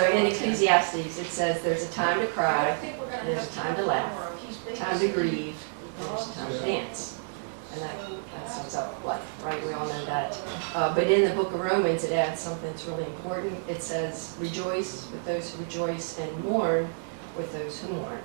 So in Ecclesiastes, it says there's a time to cry, there's a time to laugh, time to grieve, and there's a time to dance. And that sums up life, right? We all know that. But in the book of Romans, it adds something that's really important. It says, rejoice with those who rejoice and mourn with those who mourn.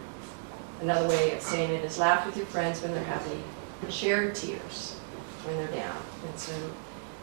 Another way of saying it is laugh with your friends when they're happy and share tears when they're down. And so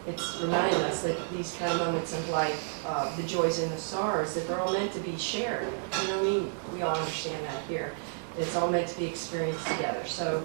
it's reminding us that these kind of moments of life, the joys and the sorrows, that they're all meant to be shared. You know what I mean? We all understand that here. It's all meant to be experienced together. So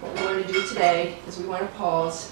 what we want to do today is we want to pause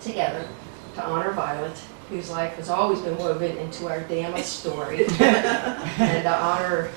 together to honor Violet, whose life has always been woven into our Deanna story, and to honor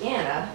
Deanna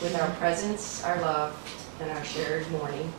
with our presence, our love, and our shared mourning.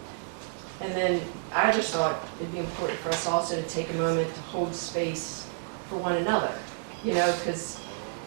And then I just thought it'd be important for us also to take a moment to hold space for one another, you know, because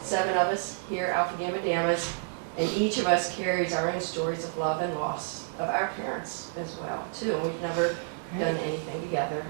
7 of us here, Alpha Gamma Dammas, and each of us carries our own stories of love and loss of our parents as well, too. And we've never done anything together.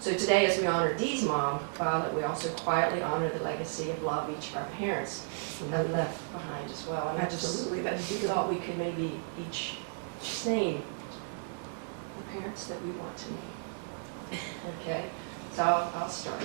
So today, as we honor Dee's mom, Violet, we also quietly honor the legacy of love each of our parents have left behind as well. And I just thought we could maybe each just name the parents that we want to name. Okay, so I'll start.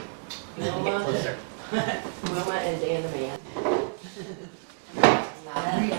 Wilma and Dan the man. Nada.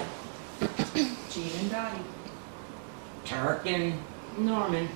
Gene and Dottie. Turk and Norman.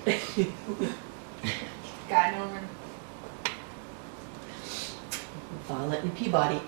Guy Norman. Violet and Peabody.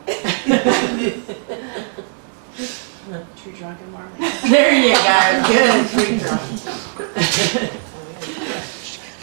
Tree Drunk and Marley. There you go. Good. Tree drunk.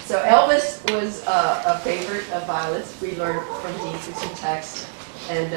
So Elvis was a favorite of Violet's. We learned from Dee through some text. And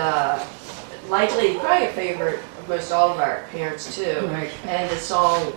likely, probably a favorite of most all of our parents too. Right. And the song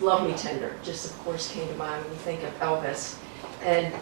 Love Me Tender just of course came to mind when you think of Elvis. And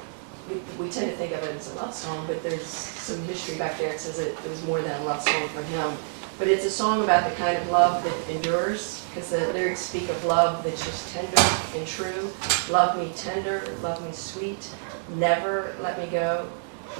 we tend to think of it as a love song, but there's some history back there that says it was more than a love song for him. But it's a song about the kind of love that endures, because the lyrics speak of love that's just tender and true. Love me tender, love me sweet, never let me go.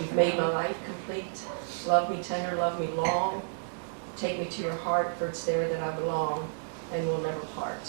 You've made my life complete. Love me tender, love me long. Take me to your heart, for it's there that I belong, and we'll never part.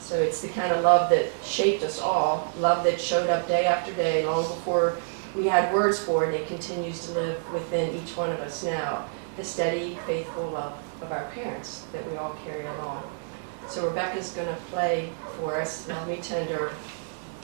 So it's the kind of love that shaped us all, love that showed up day after day, long before we had words for it, and it continues to live within each one of us now. The steady, faithful love of our parents that we all carry along. So Rebecca's going to play for us, Love Me Tender,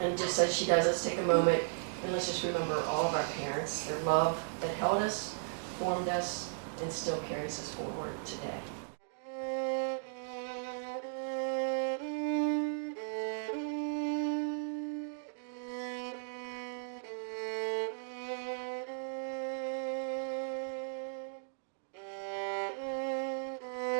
and just as she does, let's take a moment and let's just remember all of our parents, their love that held us, formed us, and still carries us forward today.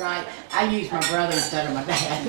Right. I use my brother instead of my dad.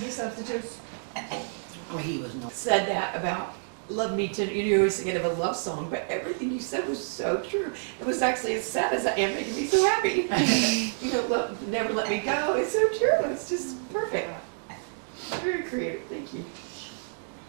Any substitutes? Oh, he was no. said that about love me tender. You always sing it of a love song, but everything you said was so true. It was actually as sad as I am, making me so happy. You know, love, never let me go. It's so true. It's just perfect. Very creative. Thank you.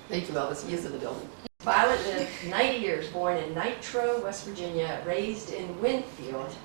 Thank you, Elvis. He is in the building. Violet lived 90 years, born in Nitro, West Virginia, raised in Winfield,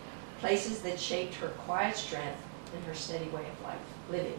places that shaped her quiet strength and her steady way of life, living.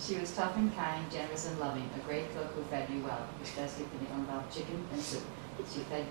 She was tough and kind, generous and loving, a great cook who fed you well, especially if you loved chicken and soup. She fed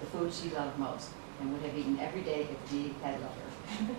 the food she loved most and would have eaten every day if Dee had loved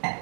her.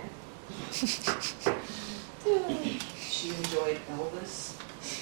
She enjoyed Elvis,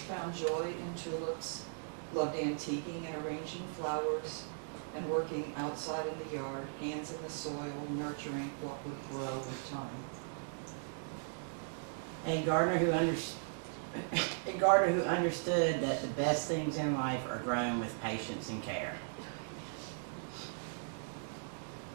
found joy in tulips, loved antiquing and arranging flowers, and working outside in the yard, hands in the soil, nurturing what would grow with time. A gardener who understood that the best things in life are grown with patience and care.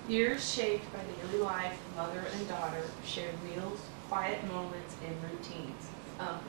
Years shaped by daily life, mother and daughter shared meals, quiet moments, and routines.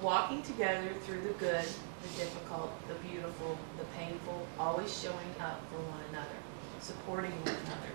Walking together through the good, the difficult, the beautiful, the painful, always showing up for one another, supporting one another,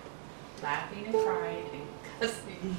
laughing and crying and cussing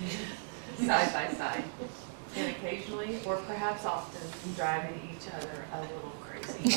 side by side, and occasionally, or perhaps often, driving each other a little crazy.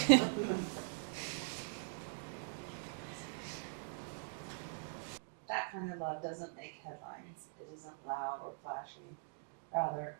That kind of love doesn't make headlines. It isn't loud or flashy. Rather,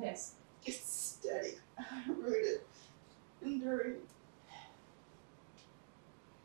Yes. it's steady, rooted, enduring.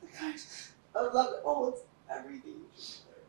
The kind of love that holds everything together.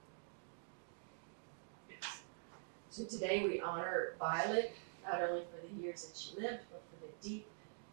So today we honor Violet, not only for the years that she lived, but for the deep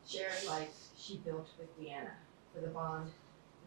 shared life she built with Deanna, for the bond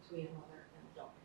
between a mother and a daughter.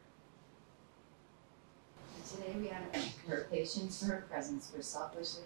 And today we honor her patience, for her presence, for selflessly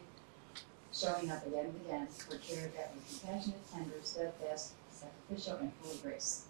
showing up again and again, for care that was compassionate, tender, steadfast, sacrificial, and full of grace.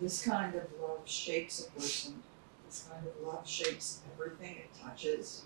This kind of love shapes a person. This kind of love shapes everything it touches.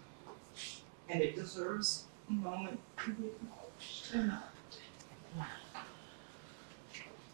And it deserves a moment to be acknowledged.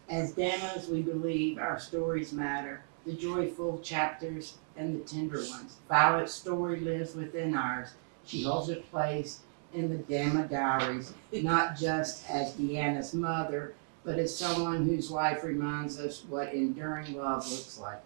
As Damas, we believe our stories matter, the joyful chapters and the tender ones. Violet's story lives within ours. She holds a place in the Dama diaries, not just as Deanna's mother, but as someone whose life reminds us what enduring love looks like.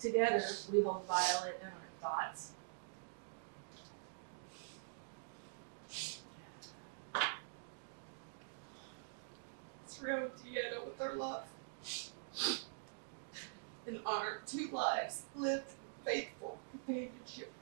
Together, we hold Violet in our thoughts. Surround Deanna with our love. And honor 2 lives lived in faithful companionship.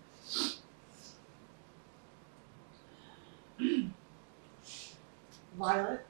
Violet,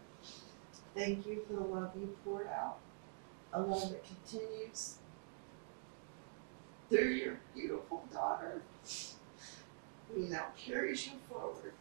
thank you for the love you poured out. A love that continues through your beautiful daughter, who now carries you forward.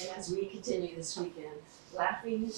And as we continue this weekend, laughing,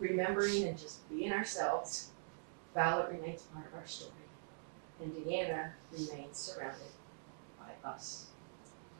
remembering, and just being ourselves, Violet remains part of our story, and Deanna remains surrounded by us.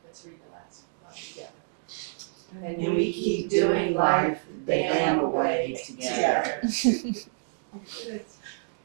Let's read the last line together. And we keep doing life the Dama way together.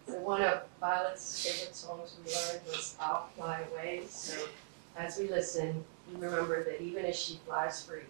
So one of Violet's favorite songs we learned was I'll Fly Away. So as we listen, we remember that even as she flies free,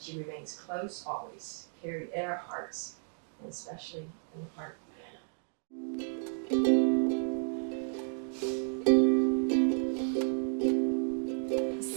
she remains close always, carried in our hearts, and especially in the heart of Deanna.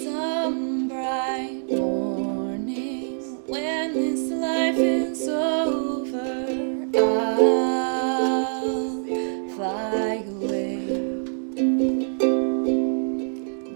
Some bright morning when this life is over, I'll fly away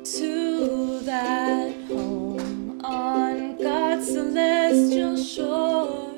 to that home on God's celestial shore.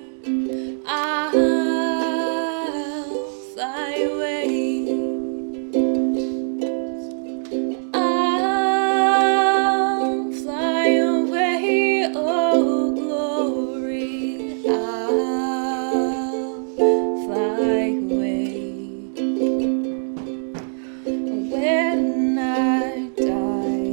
I'll fly away.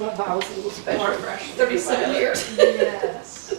my vows, a little special. 37 years. Yes.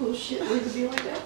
Little shit, leave it be like that.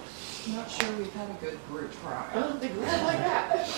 Not sure we've had a good group I cry. don't think we're like that.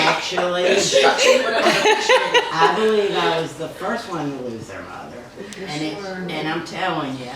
Actually, I believe I was the first one to lose their mother. And I'm telling you,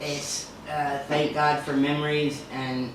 it's, thank God for memories, and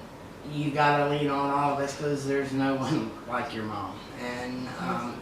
you gotta lean on all of us because there's no one like your mom. And, I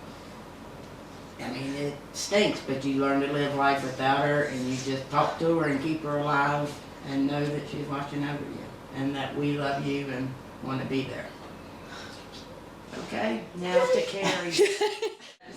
mean, it stinks, but you learn to live life without her, and you just talk to her and keep her alive and know that she's watching over you and that we love you and want to be there. Okay, now to Carrie.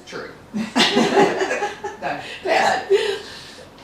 True. Bad.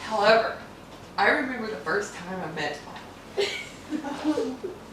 However, I remember the first time I met Mom.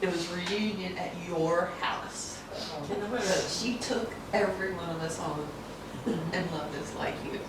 It was reunion at your house. And she took every one of us on and loved us like you.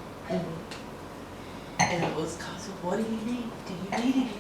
And it was because of what do you need? Do you need anything?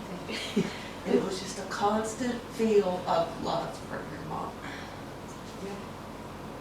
And it was just a constant feel of love from your mom.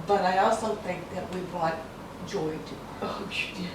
But I also think that we brought joy to her. Oh, you did.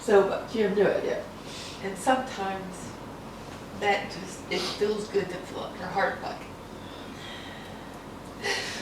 So much. You have no idea. And sometimes that just, it feels good to fill up your heart bucket.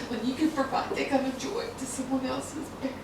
When you can provide that kind of joy to someone else's parent.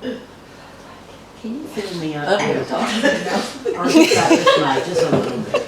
Can you fill me up? I'm gonna talk. Or just got this much, just a little bit.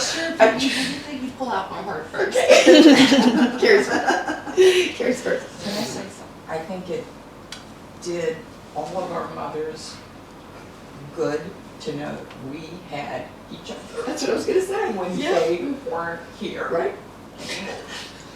Sure, if you need anything, you pull out my heart first. Okay. Carrie's first. Carrie's first. Can I say something? I think it did all of our mothers good to know we had each other That's what I was gonna say. when Yeah. they weren't here. Right?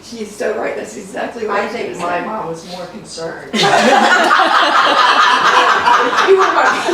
She's so right. That's exactly what I I was think gonna my say. mom was more concerned. You were right.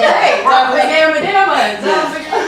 Hey,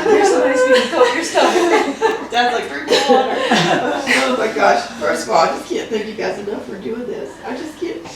Here's somebody's gonna coat your stomach. Dad's like, drink more water. Oh my gosh. First of all, I just can't thank you guys enough for doing this. I just can't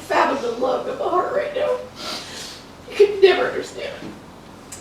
fathom the love in my heart right now. You could never understand.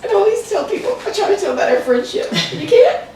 I always tell people, I try to tell about our friendship. And you can't.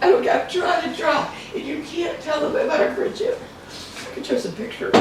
I'm trying to try. And you can't tell them about our friendship. I can show some pictures.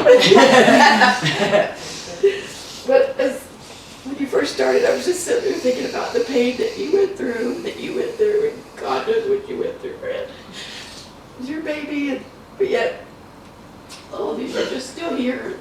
But when you first started, I was just sitting there thinking about the pain that you went through, and God knows what you went through, Fred. It was your baby, but yet all of you are just still here.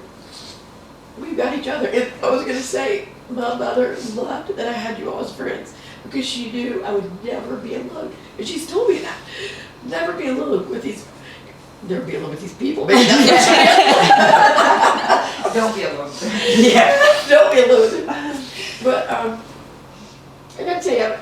We've got each other. And I was going to say, my mother loved that I had you all as friends because she knew I would never be alone. And she's told me that. Never be alone with these people. Maybe that's what she is. Don't be alone. Yeah, don't be alone. But I gotta tell you,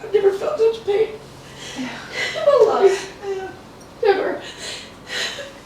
I've never felt such pain in my life. Never. And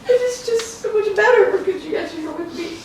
it's just so much better because you guys are here with me.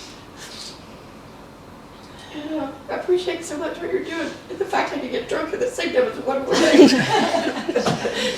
And I appreciate so much what you're doing. And the fact I can get drunk at the same time is a wonderful thing.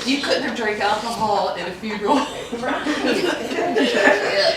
You couldn't have drank alcohol at a funeral.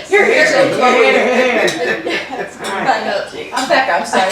Here. I'm back, I'm sorry.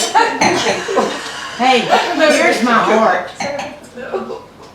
Hey, here's my heart,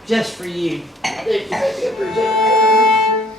just for you. Thank you, baby. I appreciate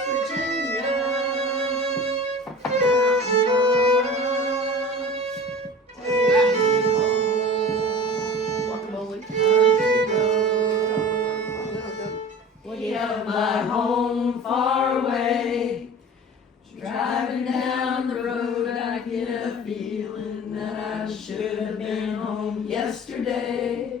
Driving down the road, I get a feeling that I should have been home yesterday.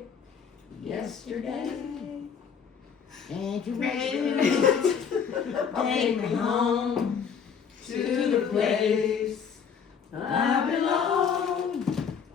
Yesterday. Thank you, baby. Take me home To the place I belong,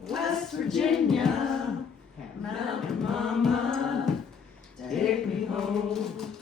West Virginia, Mountain Mama, take me home,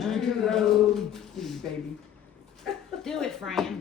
country road. baby. Do it, Fran.